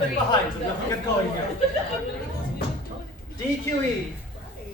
bit behind, so we have to get going here. DQE.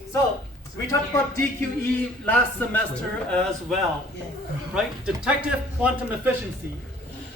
So we talked about DQE last semester as well, right? Detective quantum efficiency.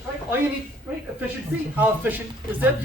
Right? All you need, right? Efficiency. How efficient is it?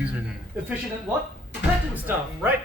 Efficient at what? Detecting stuff, right?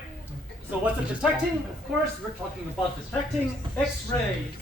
So what's it detecting? Of course, we're talking about detecting X-rays.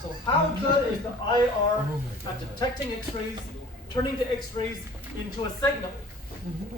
So how good is the IR at detecting X-rays, turning the X-rays into a signal?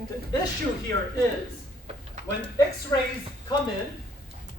The issue here is when X-rays come in,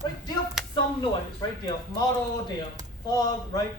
right? They have some noise, right? They have mono, they have fog, right?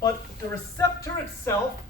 But the receptor itself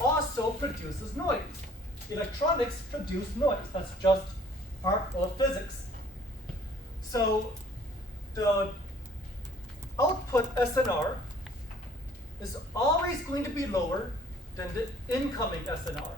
also produces noise. Electronics produce noise. That's just part of physics. So the output SNR is always going to be lower than the incoming SNR.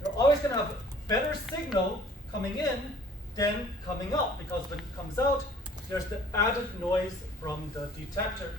You're always going to have a better signal coming in than coming out, because when it comes out, there's the added noise from the detector.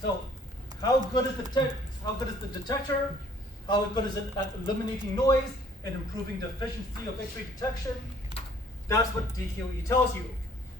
So how good is the detector? How good is it at eliminating noise and improving the efficiency of X-ray detection? That's what DQE tells you.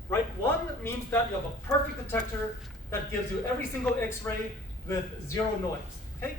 Right? One means that you have a perfect detector that gives you every single X-ray with zero noise. Okay?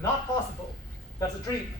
Not possible. That's a dream.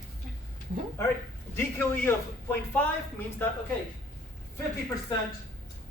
All right. DQE of 0.5 means that, okay, 50%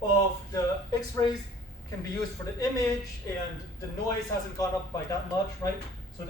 of the X-rays can be used for the image, and the noise hasn't gone up by that much, right? So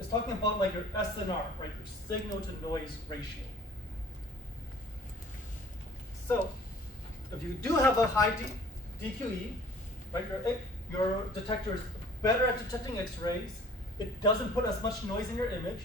it's talking about like your SNR, right? Your signal to noise ratio. So if you do have a high DQE, right, your detector is better at detecting X-rays, it doesn't put as much noise in your image,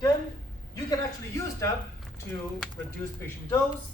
then you can actually use that to reduce patient dose,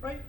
right?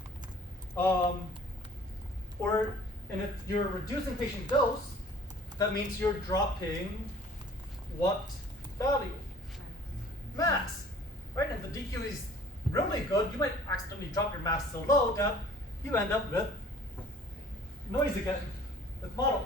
And if you're reducing patient dose, that means you're dropping what value? Mass, right? And the DQ is really good. You might accidentally drop your mass so low that you end up with noise again, with mono,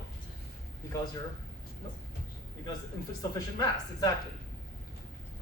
because insufficient mass, exactly,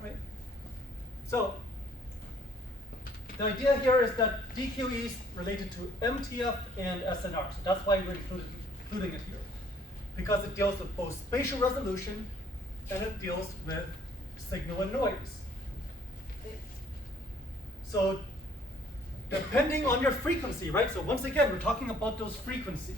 right? So the idea here is that DQE is related to MTF and SNR, so that's why we're including it here, because it deals with both spatial resolution and it deals with signal and noise. So depending on your frequency, right? So once again, we're talking about those frequencies,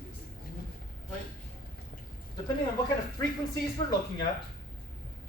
right? Depending on what kind of frequencies we're looking at,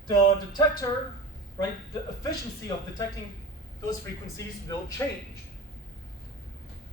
the detector, right, the efficiency of detecting those frequencies will change.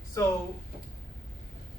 So,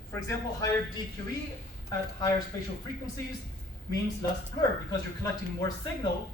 for example, higher DQE at higher spatial frequencies means less blur, because you're collecting more signal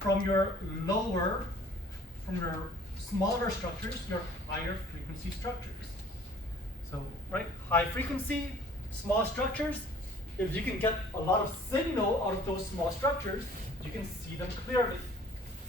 from your smaller structures, your higher frequency structures. So, right, high frequency, small structures, if you can get a lot of signal out of those small structures, you can see them clearly.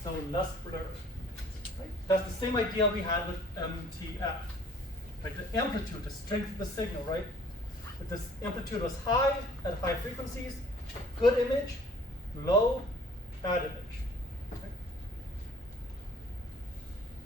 So less blur. Right? That's the same idea we had with MTF. Right? The amplitude, the strength of the signal, right? If this amplitude was high at high frequencies, good image, low, bad image. Right?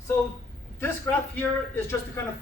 So this graph here is just to kind of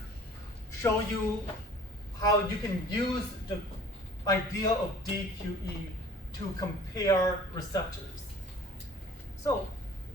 show you how you can use the idea of DQE to compare receptors. So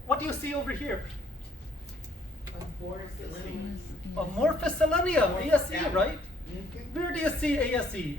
what do you see over here? Amorphous selenium, ASE, right? Where do you see ASE? In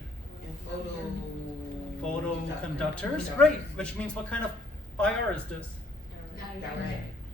Photoconductors, great. Which means what kind of IR is this?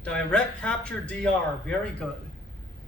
Direct capture DR, very good.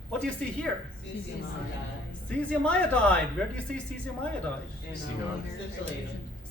What do you see here? Cesium iodide. Where do you see cesium iodide?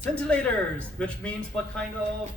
Scintillators, which means what kind of?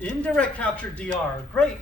Indirect capture DR, great.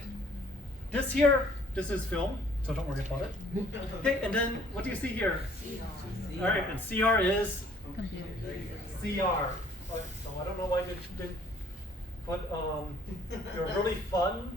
This here, this is film, so don't worry about it. Okay, and then what do you see here? All right, and CR is? CR. So I don't know why you did put your really fun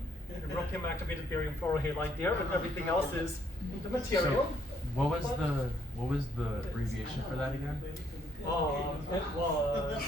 rubium activated barium fluorohalide there, but everything else is the material. So what was the abbreviation for that again? It was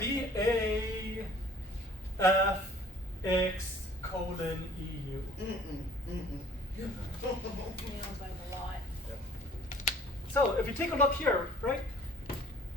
BAFX:EU. So if you take a look here, right?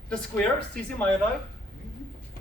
The square, cesium iodide,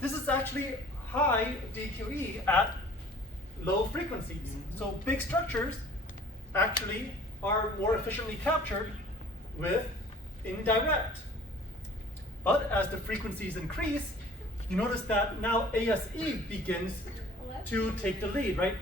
this is actually high DQE at low frequencies. So big structures actually are more efficiently captured with indirect. But as the frequencies increase, you notice that now ASE begins to take the lead, right?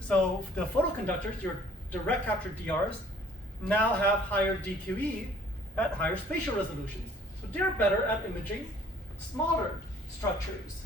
So the photoconductors, your direct capture DRs, now have higher DQE at higher spatial resolutions. So they're better at imaging smaller structures.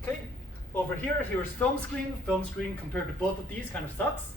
Okay, over here, here's film screen. Film screen compared to both of these kind of sucks.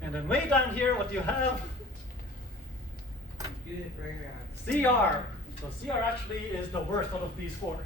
And then way down here, what do you have? CR. So CR actually is the worst out of these four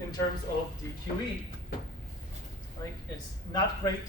in terms of DQE. Right? It's not great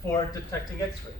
for detecting X-rays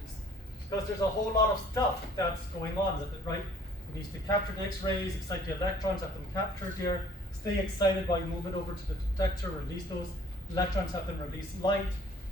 because there's a whole lot of stuff that's going on with it, right? It needs to capture the X-rays, excite the electrons, have them captured here, stay excited while you move it over to the detector, release those electrons, have them release light,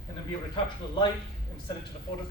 and then be able to capture the light and send it to the photo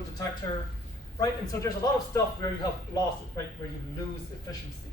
detector, right? And so there's a lot of stuff where you have loss, right, where you lose efficiency.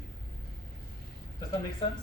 Does that make sense?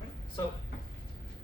Right? So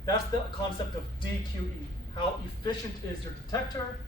that's the concept of DQE. How efficient is your detector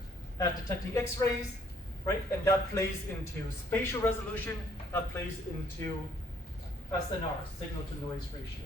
at detecting X-rays, right? And that plays into spatial resolution, that plays into SNR, signal to noise ratio.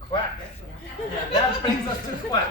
Quack. Yeah, that brings us to quack.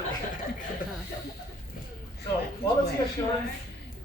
So quality assurance,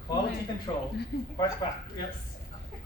quality control, quack quack, yes.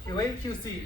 QA, QC.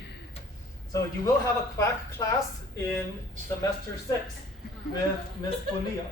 So you will have a quack class in semester 6 with Ms. Bonilla.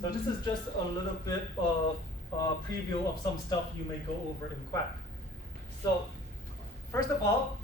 So this is just a little bit of a preview of some stuff you may go over in quack. So first of all,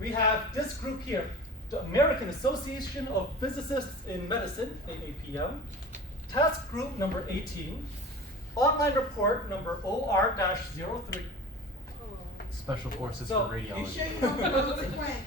we have this group here, the American Association of Physicists in Medicine, AAPM, task group number 18, online report number OR-03. Special forces So, for You radiology. sure you don't belong to Quack?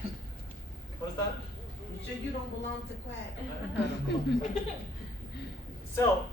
What is that? You sure you don't belong to Quack? So,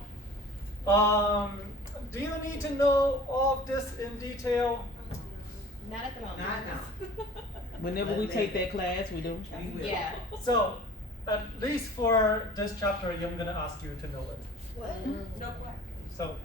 do you need to know all of this in detail? Not at the moment. Nah, nah. Whenever we take that class, we do. We will. Yeah. So, at least for this chapter, I'm going to ask you to know it. What? No Quack. So,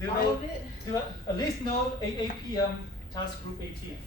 do All know, of it? do at least know AAPM task group 18.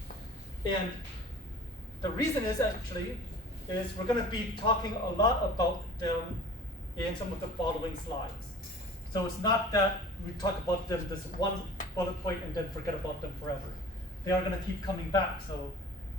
And the reason is we're going to be talking a lot about them in some of the following slides. So it's not that we talk about them this one bullet point and then forget about them forever. They are going to keep coming back, so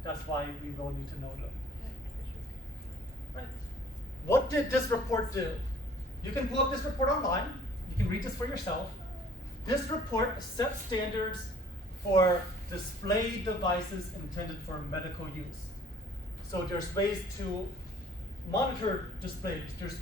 that's why we will need to know them. Right. What did this report do? You can pull up this report online. You can read this for yourself. This report sets standards for display devices intended for medical use. So there's ways to monitor displays. There's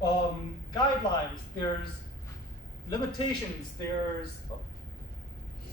guidelines. There's limitations. There's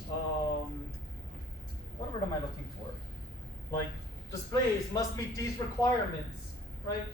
what word am I looking for? Like displays must meet these requirements, right?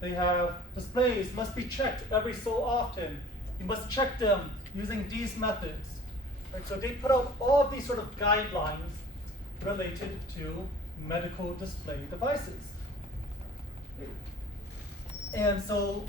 They have displays must be checked every so often. You must check them using these methods. Right? So they put out all of these sort of guidelines related to medical display devices. And so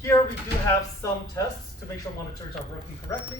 here we do have some tests to make sure monitors are working correctly.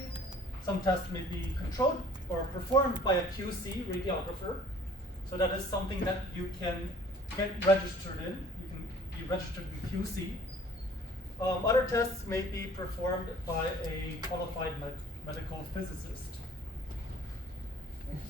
Some tests may be controlled or performed by a QC radiographer. So that is something that you can get registered in. You can be registered in QC. Other tests may be performed by a qualified medical physicist.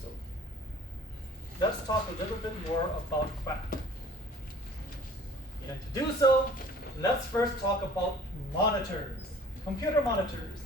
So let's talk a little bit more about quack. And to do so, let's first talk about monitors, computer monitors.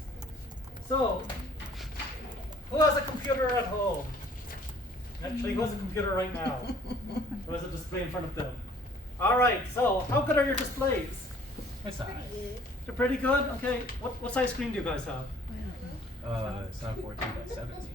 So, who has a computer at home? Actually, who has a computer right now? Who has a display in front of them? All right, so how good are your displays? It's not. They're pretty good? Okay, what size screen do you guys have? 714 by 17.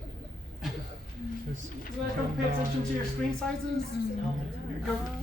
You guys don't pay attention to your screen sizes?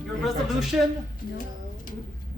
Your resolution?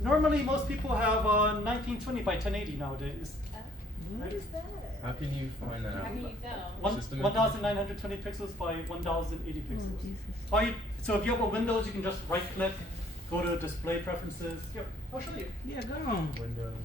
Normally, most people have 1920 by 1080 nowadays. What is that? How can you find that How out? can you tell? One, System 1920 pixels by 1080 pixels. So if you have a Windows, you can just right click, go to display preferences. Here, I'll show you. Yeah, go on. Windows.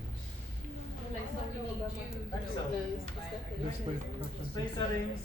Like, so we need you to So- do the Display preferences. Display settings,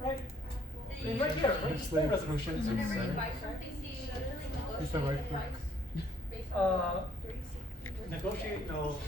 right? And right here, right? Display Display resolution. preferences. Is that right click? Negotiate, no.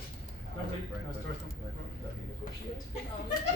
Normally, Right no, click, stores right don't-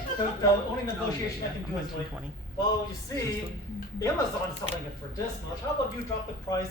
click. The only negotiation I can do is like, well, you see, Amazon's selling it for this much. How about you drop the price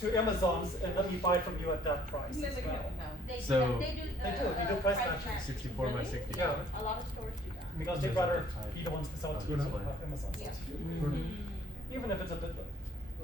to Amazon's and let me buy from you at that price as well? So- They do, you do price matching. 64 by 64. Yeah, A lot of stores do that. because they'd rather be the ones to sell it to you, Yeah. so Amazon sells it to you. Even if it's a bit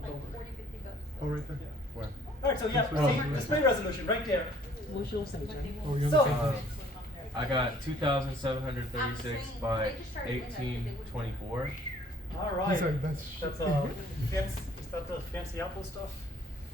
Like lower. 40, 50 bucks. Oh, right there. Where? Alright, so yeah, Oh. see, display resolution right there. What's your say, Jay? Oh, you're on So- the same Uh, page. I got 2,736 by 1824. Alright. He's like, that's That's fancy, is that the fancy Apple stuff?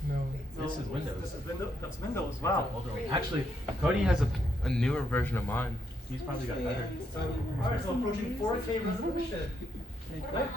No. This is Windows. This is Windows, that's Windows, That's wow. an older one. Actually, Cody has a newer version of mine. He's probably got better. Alright, so approaching 4K resolution. Right?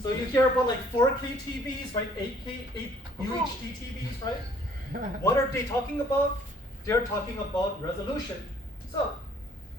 So you hear about like 4K TVs, right? 8K, 8 UHD TVs, right? What are they talking about? They're talking about resolution. So,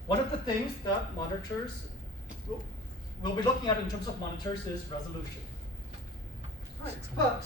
one of the things that monitors we'll be looking at in terms of monitors is resolution. Right. But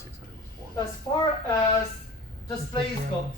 as far as displays go,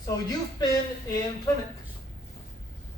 so you've been in clinic.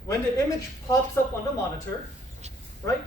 When the image pops up on the monitor, right?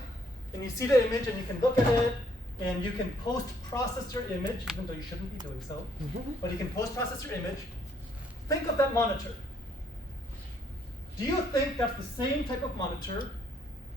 And you see the image and you can look at it and you can post-process your image, even though you shouldn't be doing so. But you can post-process your image. Think of that monitor. Do you think that's the same type of monitor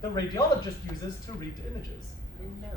the radiologist uses to read the images? No.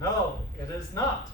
No, it is not.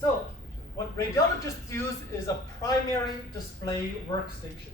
So, what radiologists use is a primary display workstation.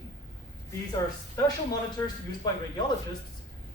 These are special monitors used by radiologists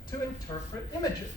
to interpret images.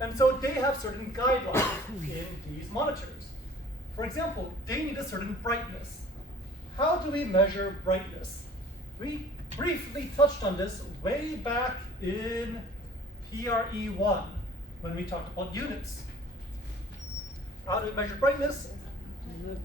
And so they have certain guidelines in these monitors. For example, they need a certain brightness. How do we measure brightness? We briefly touched on this way back in PRE1 when we talked about units. How do we measure brightness?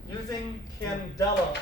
Using candela.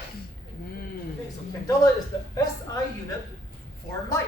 Okay, so candela is the SI unit for light.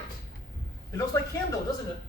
It looks like candle, doesn't it?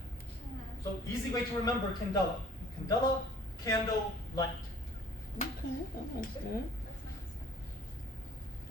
So easy way to remember candela. Candela, candle, light. Okay, that makes good.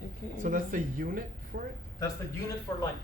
Okay. So that's the unit for it? That's the unit for light.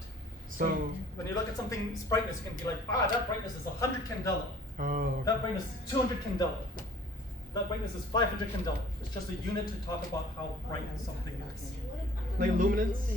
So, When you look at something's brightness, you can be like, that brightness is 100 candela. oh, That brightness is 200 candela. That brightness is 500 candela. It's just a unit to talk about how bright something is. like luminance?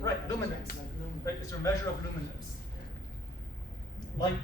Right, luminance. Right, it's your measure of luminance. Light,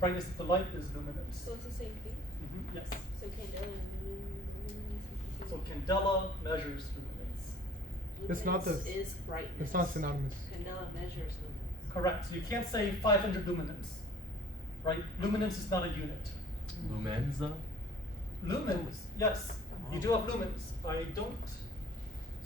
brightness of the light is luminance. So it's the same thing? Yes. So candela and luminance So candela measures luminance. It's not the- is brightness. It's not synonymous. Candela measures luminance. Correct. So you can't say 500 luminance. Right? Luminance is not a unit. Lumens though? Lumens, yes. You do have lumens. I don't.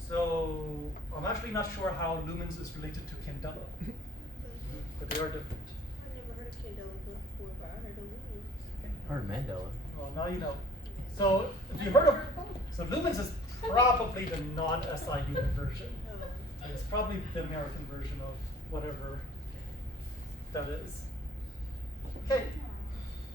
So I'm actually not sure how lumens is related to candela. But they are different. I've never heard of candela before, but I heard of luminance. Or Mandela. Well, now you know. So if you heard of, so lumens is probably the non-SI unit version. And it's probably the American version of whatever that is. Okay.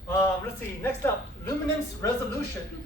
Let's see. Next up, luminance resolution.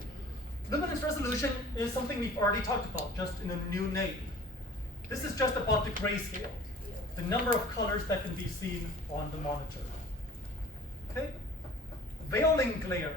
Luminance resolution is something we've already talked about, just in a new name. This is just about the grayscale, the number of colors that can be seen on the monitor. Okay. Veiling glare.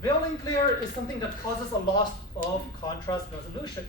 Veiling glare is something that causes a loss of contrast resolution.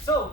So,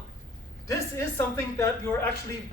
this is something that you're actually,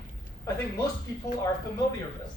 I think most people are familiar with.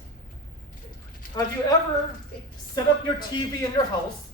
Have you ever set up your TV in your house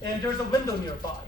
and there's a window nearby?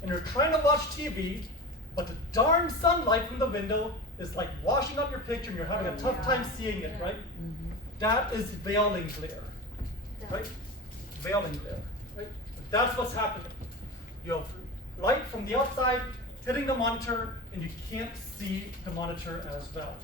And you're trying to watch TV, but the darn sunlight from the window is like washing up your picture and you're having a tough time seeing it, right? That is veiling glare, right? Veiling glare, right? That's what's happening. You have light from the outside hitting the monitor and you can't see the monitor as well.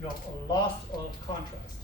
You have a loss of contrast.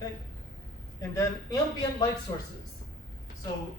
Okay? And then ambient light sources. So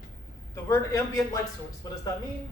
the word ambient light source, what does that mean?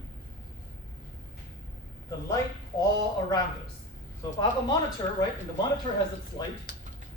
The light all around us. So if I have a monitor, right, and the monitor has its light,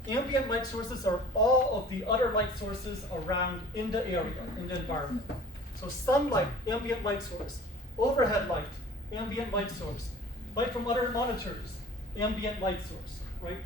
ambient light sources are all of the other light sources around in the area, in the environment. So sunlight, ambient light source. Overhead light, ambient light source. Light from other monitors, ambient light source, right?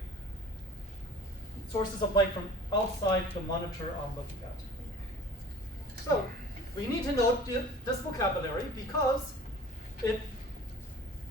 Sources of light from outside the monitor I'm looking at. So we need to know this vocabulary because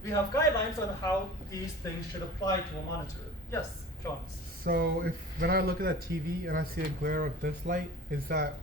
we have guidelines on how these things should apply to a monitor. Yes, John. So when I look at the TV and I see a glare of this light, is that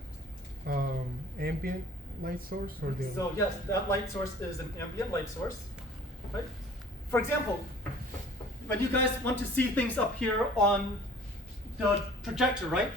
ambient light source or the? So yes, that light source is an ambient light source, right? For example, when you guys want to see things up here on the projector, right?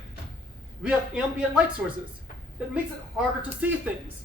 We have ambient light sources. It makes it harder to see things.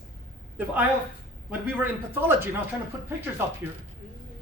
When we were in pathology and I was trying to put pictures up here,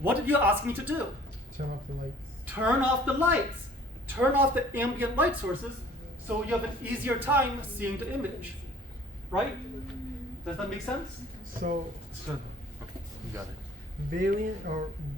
what did you ask me to do? Turn off the lights. Turn off the lights. Turn off the ambient light sources so you have an easier time seeing the image, right? Does that make sense? So You got it.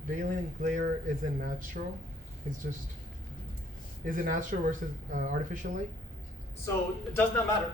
Valent glare isn't natural. Is it natural versus artificial light? So it does not matter.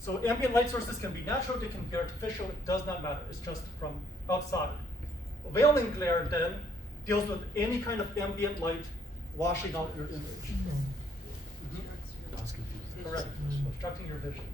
So ambient light sources can be natural, they can be artificial, it does not matter. It's just from outside. Valent glare then deals with any kind of ambient light washing out your image. I was confused. Correct, obstructing your vision.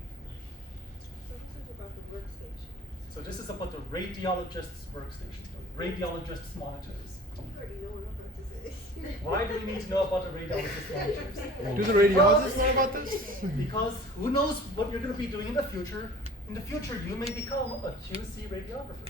So this is about the workstation. So this is about the radiologist's workstation, the radiologist's monitors. You already know what I'm about to say. Why do we need to know about the radiologist's monitors? Do the radiologists know about this? Because who knows what you're going to be doing in the future. In the future, you may become a QC radiographer.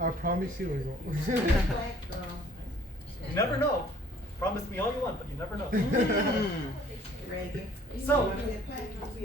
I promise you we won't. Black girl. You never know. Promise me all you want, but you never know. Reggae. So,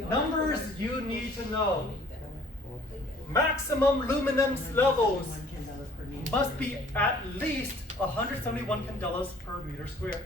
numbers you need to know. Maximum luminance levels must be at least 171 candelas per meter squared.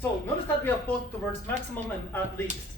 So notice that we have both the words maximum and at least.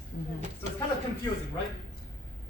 So it's kind of confusing, right?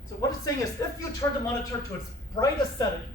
So what it's saying is if you turn the monitor to its brightest setting,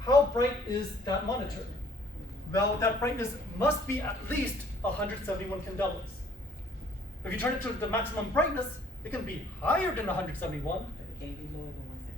how bright is that monitor? Well, that brightness must be at least 171 candelas. If you turn it to the maximum brightness, it can be higher than 171,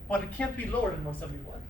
but it can't be lower than 171.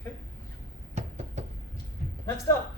Okay. Next up,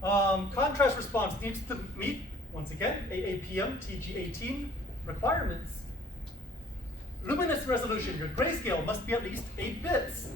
contrast response needs to meet, once again, AAPM TG18 requirements. Luminance resolution, your grayscale must be at least 8 bits.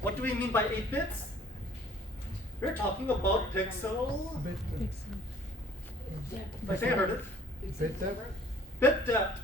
What do we mean by 8 bits? We're talking about pixel. I think I heard it. Bit depth? Bit depth.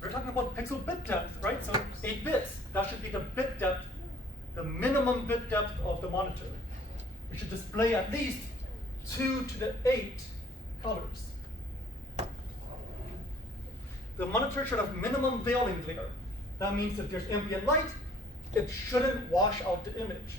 We're talking about pixel bit depth, right? So 8 bits. That should be the bit depth, the minimum bit depth of the monitor. It should display at least 2 to the 8 colors. The monitor should have minimum veiling glare. That means if there's ambient light, it shouldn't wash out the image.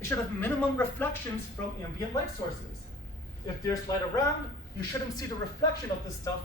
It should have minimum reflections from ambient light sources. If there's light around, you shouldn't see the reflection of this stuff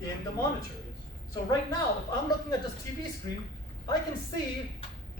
in the monitor. So right now, if I'm looking at this TV screen, I can see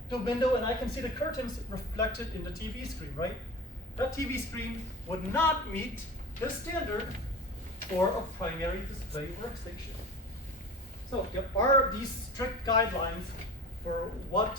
the window and I can see the curtains reflected in the TV screen, right? That TV screen would not meet this standard for a primary display workstation. So there are these strict guidelines for what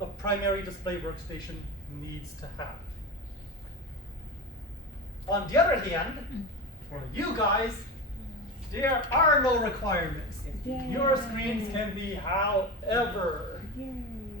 a primary display workstation needs to have. On the other hand, for you guys, there are no requirements. Yay. Your screens can be however.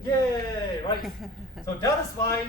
Yay, right? So that is why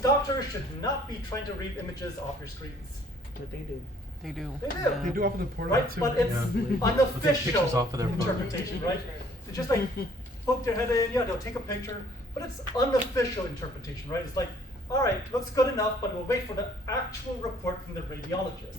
doctors should not be trying to read images off your screens. But they do. They do. They do off of the portal Right? too. But it's Yeah. unofficial They'll take pictures off of their phone. interpretation, right? They just like poke their head in, yeah, they'll take a picture, but it's unofficial interpretation, right? It's like, all right, looks good enough, but we'll wait for the actual report from the radiologist.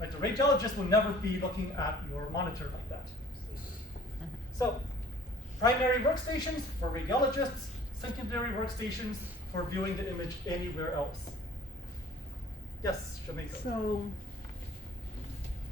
Right? The radiologist will never be looking at your monitor like that. So, primary workstations for radiologists, secondary workstations for viewing the image anywhere else. Yes, Jamaica. So,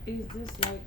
is this like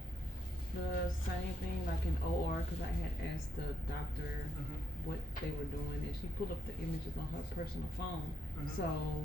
the same thing like in OR? Because I had asked the doctor Mhm. what they were doing, and she pulled up the images on her personal phone. Mhm. So,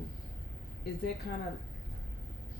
is that kind of?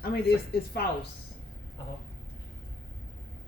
I mean, it's false Uh-huh.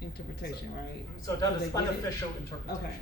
interpretation, right? So that Did is they get it? unofficial interpretation. Okay.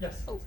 Yes. Oh,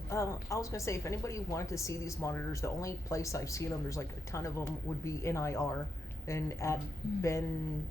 I was gonna say, if anybody wanted to see these monitors, the only place I've seen them, there's like a ton of them, would be NIR and at Ben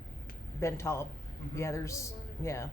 Taub. Mhm. Yeah, there's, yeah.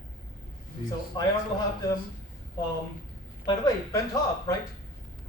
So IR will have them. By the way, Ben Taub, right?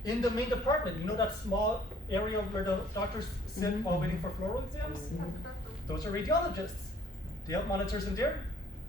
In the main department, you know that small area where the doctors sit while waiting for floral exams? Those are radiologists. They have monitors in there.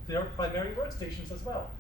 They are primary workstations as well,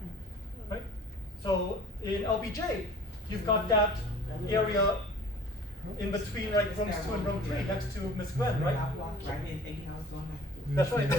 right? So in LBJ, you've got that area in between like rooms 2 and room 3 next to Miss Gwen, right? That's right.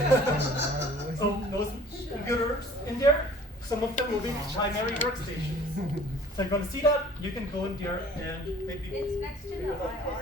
So those computers in there, some of them will be primary workstations. So if you want to see that, you can go in there and maybe. It's next to the IR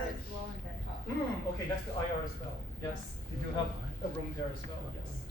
as well in that top. Okay, next to IR as well. Yes, you do have a room there as well. Yes.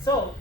So,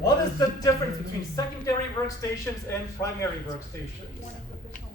what is the difference between secondary workstations and primary workstations?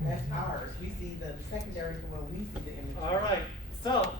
That's ours. We see the secondary is where we see the image. All right. So,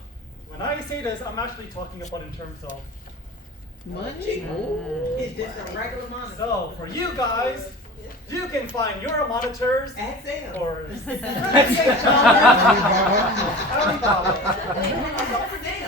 when I say this, I'm actually talking about in terms of. Money. It's just a regular monitor. So, for you guys, you can find your monitors Ask them. for Alibaba.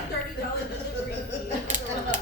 $30 delivery fee.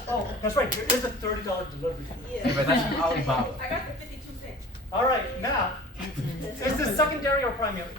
Oh, that's right. There is a $30 delivery fee. Yeah, but that's from Alibaba. I got the 52 cents. All right. Now, is this secondary or primary?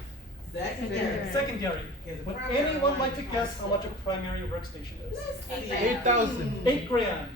Secondary. Secondary. Is it Would primary or anyone like to primary? guess how much a primary workstation is? 8,000. 8 grand.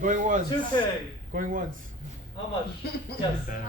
Going once. 2K. Going once. How much? Yes. 15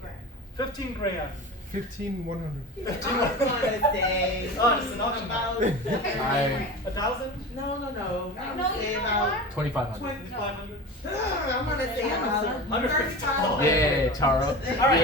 grand. 15 grand. 15,100. 15 I was gonna say. Oh, it's an auction about. I 1,000? No. I'm No, gonna you say know about. what? 2,500. 500? I'm gonna say about. $150. Yeah, Charo. right,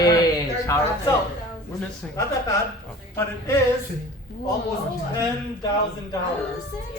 Yeah, Charo. So, We're missing. not that bad, but it is almost $10,000.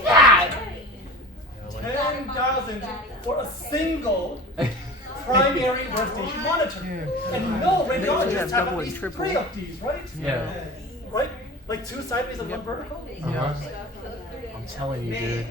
God! 10,000 for a single primary workstation monitor. And no radiologists have at least 3 of these, right? Yeah. Right? Like 2 sideways and 1 vertical? Uh-huh. I'm telling you, dude.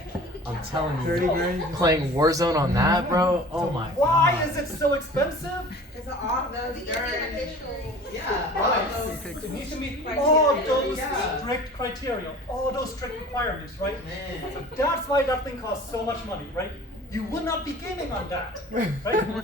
I'm telling 30 you. grand. Playing Warzone on that, bro? Oh my Why god. is it so expensive? It's an all those dirty. Yeah. Right. all those- It needs to meet all those Yeah. strict criteria, all those strict requirements, right? Man. So that's why that thing costs so much money, right? You would not be gaming on that, right?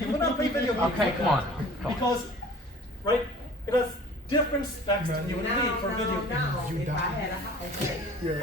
You would not play video games Okay, on come that. on. Come on. Because, right, it has different specs than you would need for video games. Now, You if I die. had a house, like, Yeah.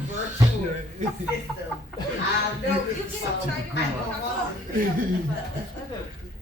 virtual Yeah. system, I know You it's get excited. I don't want it.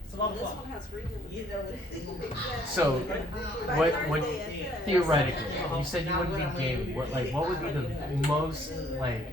It's a lot of This fun. one has reading. You know, it's- So, what Thursday, theoretically, you said you wouldn't be gaming. What would be the most, like,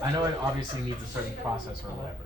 I know it obviously needs a certain processor or whatever.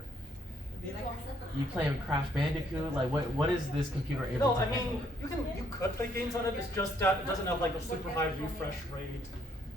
You playing Crash Bandicoot? Like, what is this computer able No, to I handle? mean, you could play games on it, it's just that it doesn't have like a super high refresh rate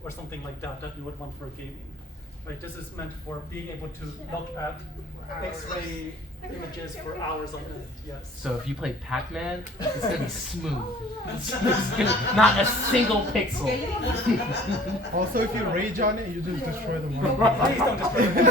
or something like that that you would want for gaming. Right, this is meant for being able to look at X-ray images for hours on end, yes. So if you play Pac-Man, it's gonna be smooth. Not a single pixel. Also, if you rage on it, you just destroy the one. Please don't destroy it.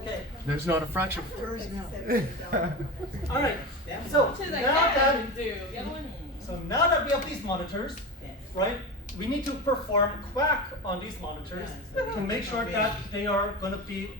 Okay, There's not a fraction. all right, so now that we have these monitors, right, we need to perform quack on these monitors to make sure that they are going to be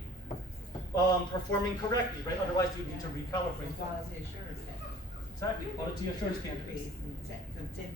performing correctly, right? Otherwise, you need to recalibrate them. Exactly, quality assurance standards. Some $10,000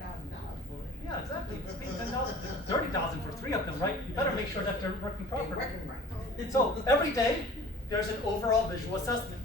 for it. Yeah, exactly. We're paying $10,000, $30,000 for 3 of them, right? You better make sure that they're working They're properly. working right. So every day, there's an overall visual assessment.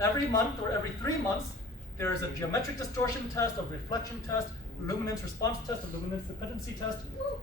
Every month or every 3 months, there is a geometric distortion test, a reflection test, luminance response test, a luminance dependency test,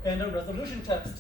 and a resolution test.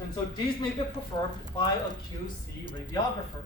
And so these may be performed by a QC radiographer.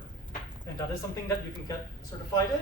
And that is something that you can get certified in,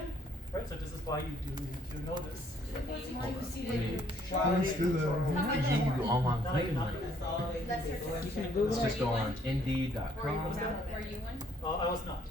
right? So this is why you do need to know this. Let's do the. online That I claim. cannot do. You can Google Let's just it. go on Indeed.com. Were you one? I was not.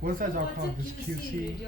What's that job called? Just QC.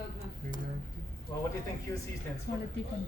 Well, what do you think QC stands for? Quality control.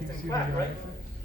It's in QC quack, right?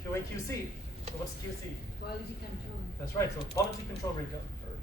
radiographer. QA/QC. So what's QC? Quality control. That's right. So quality control radiographer.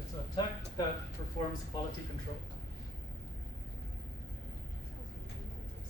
It's a tech that performs quality control.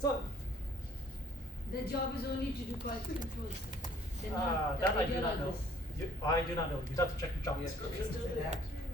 So The job is only to do quality control. They're not that I do not know. radiologists. I do not know. You'd have to check the job description.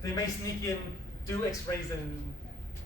They may sneak in, do X-rays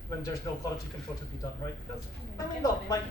when there's no quality control to be done, right? Because I mean, look, like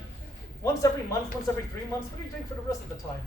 once every month, once every 3 months. What are you doing for the rest of the time?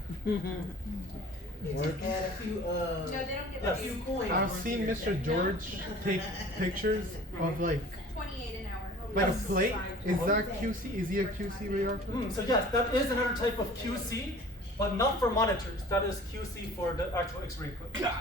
Work. Add a few, No, they don't get Yes. a few coins. I've seen Mr. George take pictures of like 28 an hour. a Yes. plate. Is that QC? Is he a QC radiographer? So yes, that is another type of QC, but not for monitors. That is QC for the actual X-ray equipment.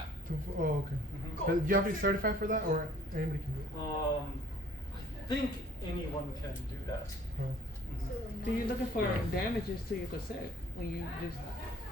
Oh, okay. Do you have to be certified for that, or anybody can do it? I think anyone can do that. Oh. So you're looking for damages to your cassette when you just.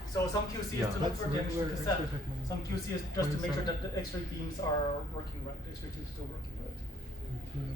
So some QC Yeah, is to look that's for damage to regular cassette. X-ray technology. Some QC is just to make sure 27. that the X-ray beams are working right. The X-ray tube is still working right.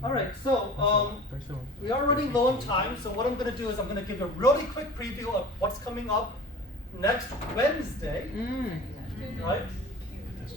All right. So we are running low on time. So what I'm going to do is I'm going to give a really quick preview of what's coming up next Wednesday, right?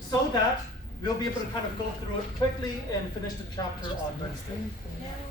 So that we'll be able to kind of go through it quickly and finish the chapter on Wednesday.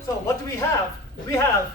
So what do we have? We have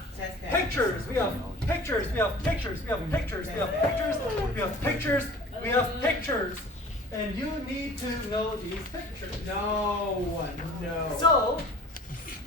pictures, we have pictures, we have pictures, we have pictures, we have pictures, we have pictures, we have pictures. And you need to know these pictures. No. So,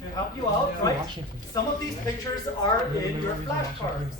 to help you out, right? Some of these pictures are in your flashcards.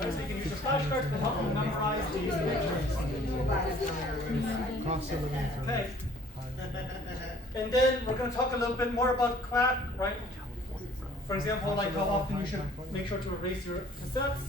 Right, so you can use your flashcards to help you memorize these pictures. Cost of living is Okay. And then we're going to talk a little bit more about quack, right? For example, like how often you should make sure to erase your cassettes.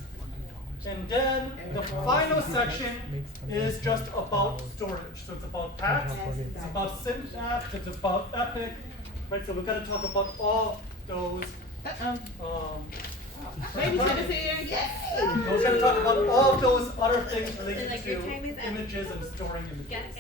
And then the final section is just about storage. So it's about PAX, it's about Synapse, it's about Epic, right? So we're going to talk about all those. Babysitter's here. We're going to talk about all those other things related to images and storing images.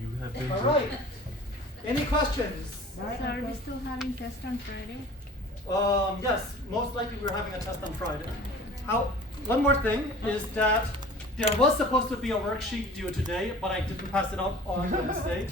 You have been All right. Any questions? So are we still having test on Friday? Yes, most likely we're having a test on Friday. One more thing is that there was supposed to be a worksheet due today, but I didn't pass it out on Wednesday.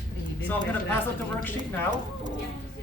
So I'm going to pass out the worksheet now.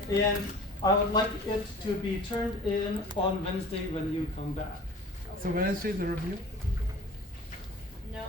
And I would like it to be turned in on Wednesday when you come back. So Wednesday's the review? No.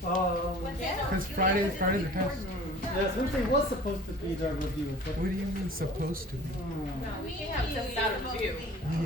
Because Friday's the test. Yes, Wednesday was supposed to be the review, but What do you mean supposed to be? No, we can have just without a review.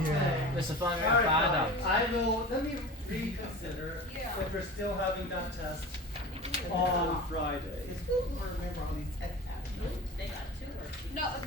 Yeah. Mr. Phung, I all got right, $5. I will, let me reconsider if we're still having that test on Friday. Remember all these tests. They got 2 or No, the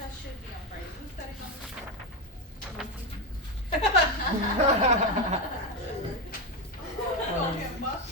test should be on Friday. Who's studying on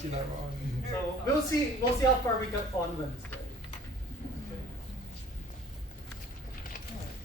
She's not wrong. So we'll see how far we get on Wednesday.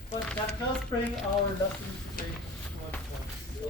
But that does bring our lesson today to a point. So,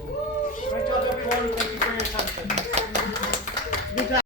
great job everyone, thank you for your attention.